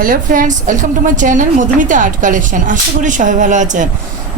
Hello friends, welcome to my channel Madhumita art collection. আশা করি সবাই ভালো আছেন।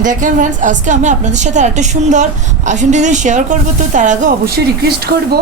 দেখেন ফ্রেন্ডস, আজকে আমি আপনাদের সাথে একটা সুন্দর আসন ডিজাইন শেয়ার করবো। তো তার আগে অবশ্যই রিকোয়েস্ট করবো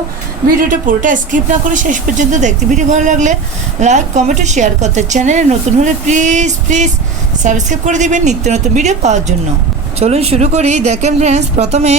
ভিডিওটা পুরোটা স্কিপ না করে শেষ পর্যন্ত দেখতে। ভিডিও ভালো লাগলে লাইক কমেন্ট ও শেয়ার করতে, চ্যানেলে নতুন হলে প্লিজ সাবস্ক্রাইব করে দেবেন নিত্য নতুন ভিডিও পাওয়ার জন্য। চলুন শুরু করি। দেখেন ফ্রেন্ডস, প্রথমে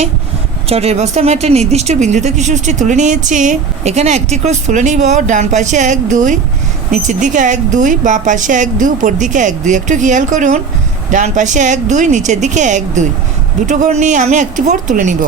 চটের বস্তা আমি একটা নির্দিষ্ট বিন্দু থেকে সুষ্টি তুলে নিয়েছি। এখানে একটি ক্রস তুলে নিব। ডান পাশে 1 2, নিচের দিকে 1 2, বাঁ পাশে 1 2, উপর দিকে 1 2। একটু খেয়াল করুন, ডান পাশে 1 2, নিচের দিকে 1 2, দুটো ঘর নিয়ে আমি একটি বোর্ড তুলে নিব।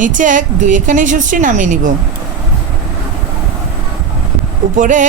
নিচে 1 2, এখানেই সুষ্টি নামিয়ে নিব। উপরে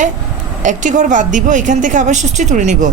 একটি ঘর বাদ দিব, এখান থেকে আবার সুষ্টি তুলে নিব।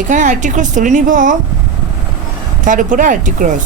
এখানে আরেকটি ক্রস তুলে নিব, তার উপরে আরেকটি ক্রস।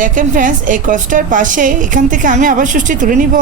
দেখেন ফ্রেন্ডস, এই ক্রসটার পাশে এখান থেকে আমি আবার সুষ্টি তুলে নিব।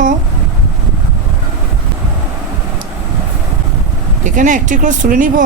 এখানে একটি ক্রস তুলে নিব।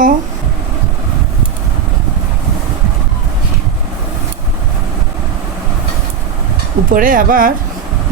উপরে আবার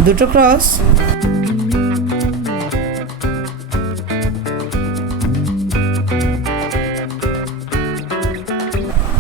দুটো ক্রস।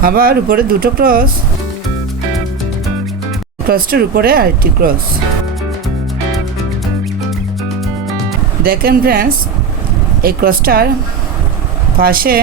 আবার উপরে দুটো ক্রস, ক্রসটার উপরে আরেকটি ক্রস। দেখেন ফ্রেন্ডস, এই ক্রসটার পাশে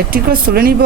একটি ক্রস তুলে নিব।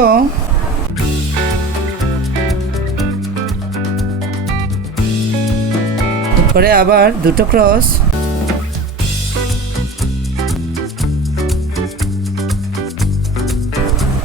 উপরে আবার দুটো ক্রস।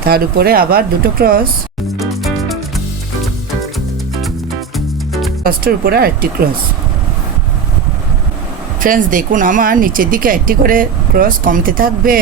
তার উপরে আবার দুটো ক্রস, ক্রসটার উপরে আরেকটি ক্রস। ফ্রেন্ডস দেখুন, আমার নিচের দিকে একটি করে ক্রস কমতে থাকবে।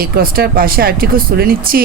এই ক্রসটার পাশে আরেকটি ক্রস তুলে নিচ্ছি।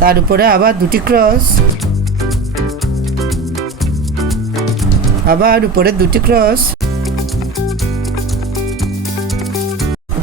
তার উপরে আবার দুটি ক্রস, আবার উপরে দুটি ক্রস।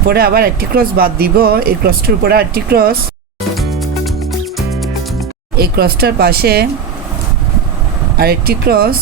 উপরে আবার একটি ক্রস বাদ দিব। এই ক্রসটার উপরে আরেকটি ক্রস। এই ক্রসটার পাশে আরেকটি ক্রস,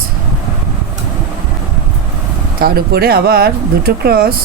তার উপরে আবার দুটো ক্রস।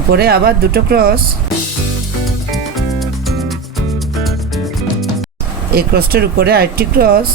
উপরে আবার দুটো ক্রস। এই ক্রসটার উপরে আরেকটি ক্রস।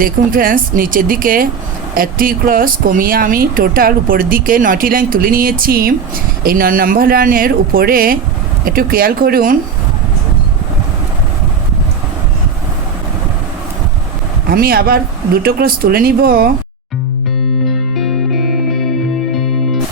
দেখুন ফ্রেন্ডস, নিচের দিকে একটি ক্রস কমিয়ে আমি টোটাল উপরের দিকে 9টি লাইন তুলে নিয়েছি। এই 9 নম্বর লাইনের উপরে একটু খেয়াল করুন, আমি আবার দুটো ক্রস তুলে নিব।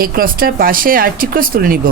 এই ক্রসটার পাশে আরেকটি ক্রস তুলে নিব।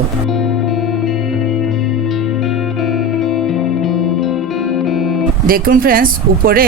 দেখুন ফ্রেন্ডস, উপরে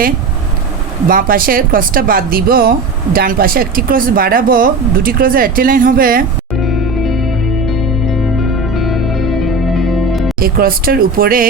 বাঁ পাশে ক্রসটা বাদ দিব, ডান পাশে একটি ক্রস বাড়াবো, দুটি ক্রসের একটি লাইন হবে। এই ক্রসটার উপরে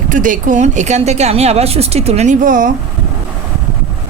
একটু দেখুন, এখান থেকে আমি আবার সুষ্টি তুলে নিব।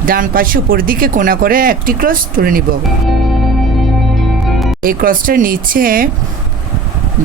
ডান পাশে উপর দিকে কোণা করে একটি ক্রস তুলে নিব। এই ক্রসটার নিচে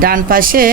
ডান পাশে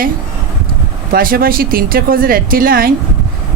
পাশাপাশি 3টে ক্রসের একটি লাইন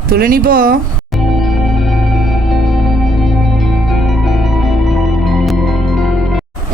তুলে নিব।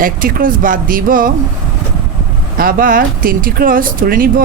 একটি ক্রস বাদ দিব, আবার 3টি ক্রস তুলে নিব।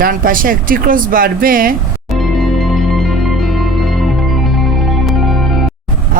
ডান পাশে একটি ক্রস বাড়বে,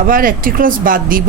আবার একটি ক্রস বাদ দিব,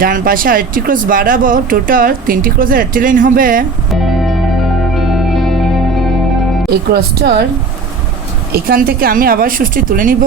ডান পাশে আরেকটি ক্রস বাড়াবো, টোটাল 3টি ক্রসের একটি লাইন হবে। এই ক্রসটার এখান থেকে আমি আবার সুষ্টি তুলে নিব।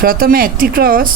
প্রথমে একটি ক্রস,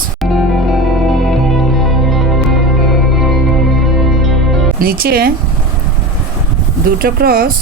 নিচে দুটো ক্রস,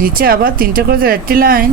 নিচে আবার 3টে ক্রসের একটি লাইন।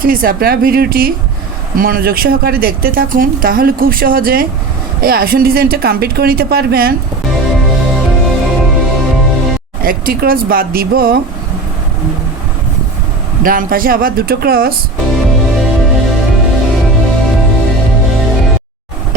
প্লিজ আপনারা ভিডিওটি মনোযোগ সহকারে দেখতে থাকুন, তাহলে খুব সহজে এই আসন ডিজাইনটা কমপ্লিট করে নিতে পারবেন। একটি ক্রস বাদ দিব, ডান পাশে আবার দুটো ক্রস,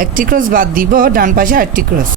একটি ক্রস বাদ দিব, ডান পাশে আরেকটি ক্রস।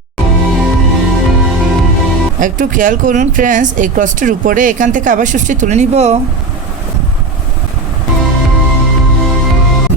একটু খেয়াল করুন ফ্রেন্ডস, এই ক্রসটির উপরে এখান থেকে আবার সুষ্টি তুলে নিব।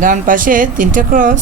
ডান পাশে 3টে ক্রস,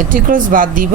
একটি ক্রস বাদ দিব,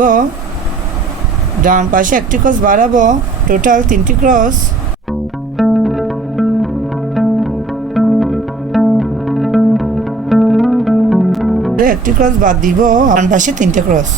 ডান পাশে একটি ক্রস বাড়াবো, টোটাল 3টি ক্রস। একটি ক্রস বাদ দিব, ডান পাশে 3টে ক্রস।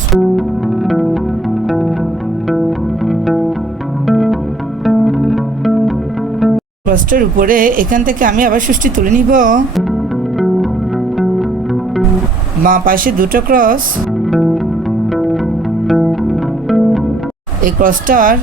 ক্রসটার উপরে এখান থেকে আমি আবার সুষ্টি তুলে নিব। বাঁ পাশে 2টো ক্রস, এই ক্রসটার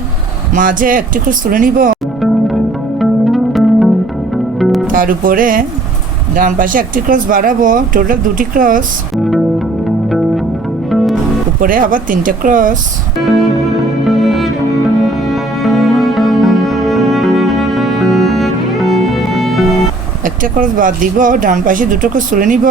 মাঝে একটি ক্রস তুলে নিব। তার উপরে ডান পাশে একটি ক্রস বাড়াবো, টোটাল 2টি ক্রস। উপরে আবার 3টে ক্রস, একটা ক্রস বাদ দিব, ডান পাশে 2টো ক্রস তুলে নিব।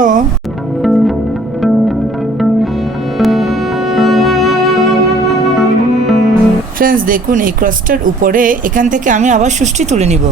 ফ্রেন্ডস দেখুন, এই ক্রসটার উপরে এখান থেকে আমি আবার সুষ্টি তুলে নিব।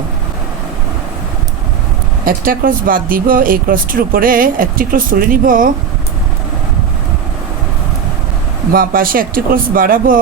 একটা ক্রস বাদ দিব, এই ক্রসটার উপরে একটি ক্রস তুলে নিব। বাঁ পাশে একটি ক্রস বাড়াবো,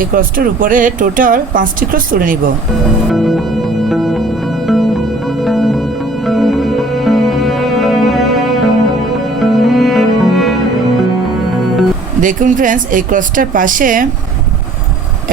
এই ক্রসটার উপরে টোটাল 5টি ক্রস তুলে নিব। দেখুন ফ্রেন্ডস, এই ক্রসটার পাশে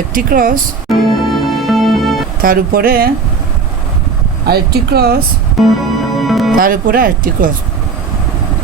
একটি ক্রস, তার উপরে আরেকটি ক্রস, তার উপরে আরেকটি ক্রস,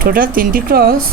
টোটাল 3টি ক্রস।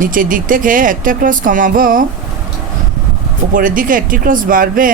নিচের দিক থেকে একটা ক্রস কমাবো, উপরের দিকে একটি ক্রস বাড়বে।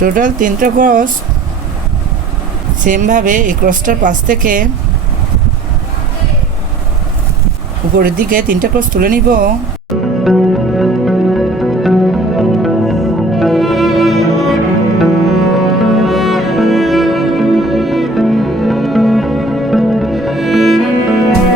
টোটাল 3টা ক্রস। সেমভাবে এই ক্রসটার পাশ থেকে উপরের দিকে 3টা ক্রস তুলে নিব।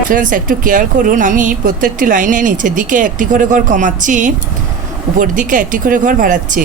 ফ্রেন্ডস একটু কেয়ার করুন, আমি প্রত্যেকটি লাইনে নিচের দিকে একটি করে ঘর কমাচ্ছি, উপরের দিকে একটি করে ঘর বাড়াচ্ছি।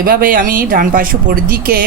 এভাবে আমি ডান পাশে উপরের দিকে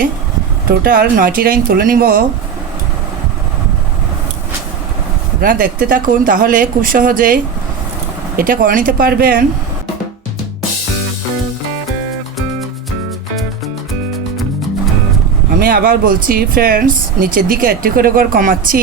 টোটাল 9টি লাইন তুলে নিব। আপনারা দেখতে থাকুন, তাহলে খুব সহজেই এটা করে নিতে পারবেন। আমি আবার বলছি ফ্রেন্ডস, নিচের দিকে একটি করে ঘর কমাচ্ছি,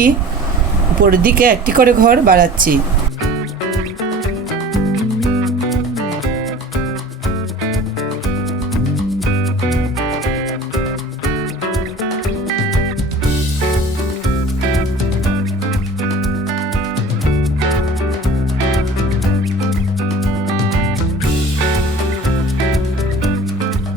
উপরের দিকে একটি করে ঘর বাড়াচ্ছি।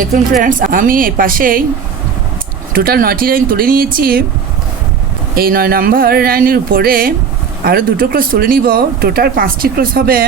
দেখুন ফ্রেন্ডস, আমি এই পাশেই টোটাল 9টি লাইন তুলে নিয়েছি। এই 9 নম্বর লাইনের উপরে আরও 2টো ক্রস তুলে নিব, টোটাল 5টি ক্রস হবে।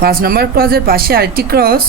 5 নম্বর ক্রসের পাশে আরেকটি ক্রস,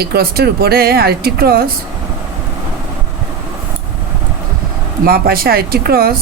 এই ক্রসটার উপরে আরেকটি ক্রস, বাঁ পাশে আরেকটি ক্রস,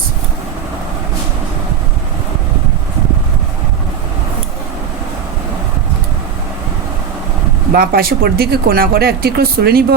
বাঁ পাশে উপর দিকে কোনা করে একটি ক্রস তুলে নিব।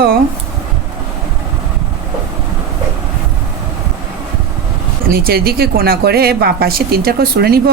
নিচের দিকে কোনা করে বাঁ পাশে 3টা ক্রস তুলে নিব।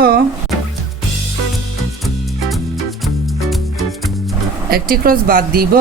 একটি ক্রস বাদ দিব,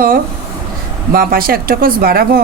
বাঁ পাশে একটা ক্রস বাড়াবো।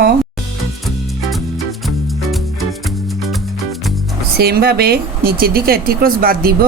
সেমভাবে নিচের দিকে একটি ক্রস বাদ দিব,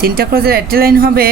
3টা ক্রসের একটি লাইন হবে।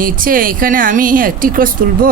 নিচে এখানে আমি একটি ক্রস তুলব,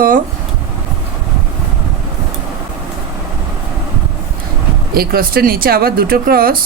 এই ক্রসটার নিচে আবার দুটো ক্রস,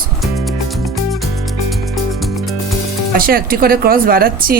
পাশে একটি করে ক্রস বাড়াচ্ছি।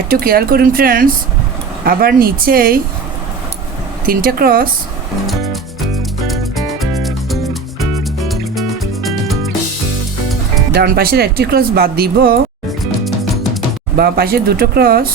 একটু খেয়াল করুন ফ্রেন্ডস, আবার নিচেই 3টে ক্রস, ডান পাশের একটি ক্রস বাদ দিব, বাম পাশে দুটো ক্রস,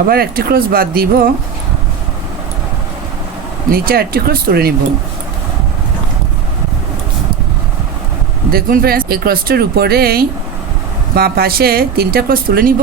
আবার একটি ক্রস বাদ দিব, নিচে একটি ক্রস তুলে নিব। দেখুন ফ্রেন্ডস, এই ক্রসটার উপরেই বাম পাশে 3টা ক্রস তুলে নিব।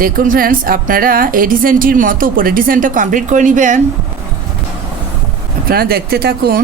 দেখুন ফ্রেন্ডস, আপনারা এই ডিজাইনটির মতো উপরে ডিজাইনটা কমপ্লিট করে নেবেন। আপনারা দেখতে থাকুন।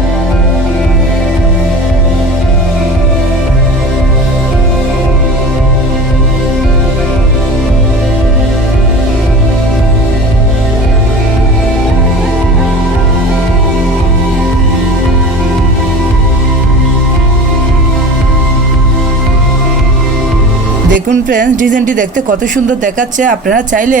দেখুন ফ্রেন্ডস, ডিজাইনটি দেখতে কত সুন্দর দেখাচ্ছে। আপনারা চাইলে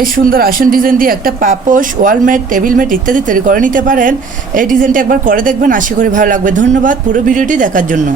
এই সুন্দর আসন ডিজাইন দিয়ে একটা পাপোশ, ওয়ালমেট, টেবিল ম্যাট ইত্যাদি তৈরি করে নিতে পারেন। এই ডিজাইনটি একবার করে দেখবেন, আশা করি ভালো লাগবে। ধন্যবাদ পুরো ভিডিওটি দেখার জন্য।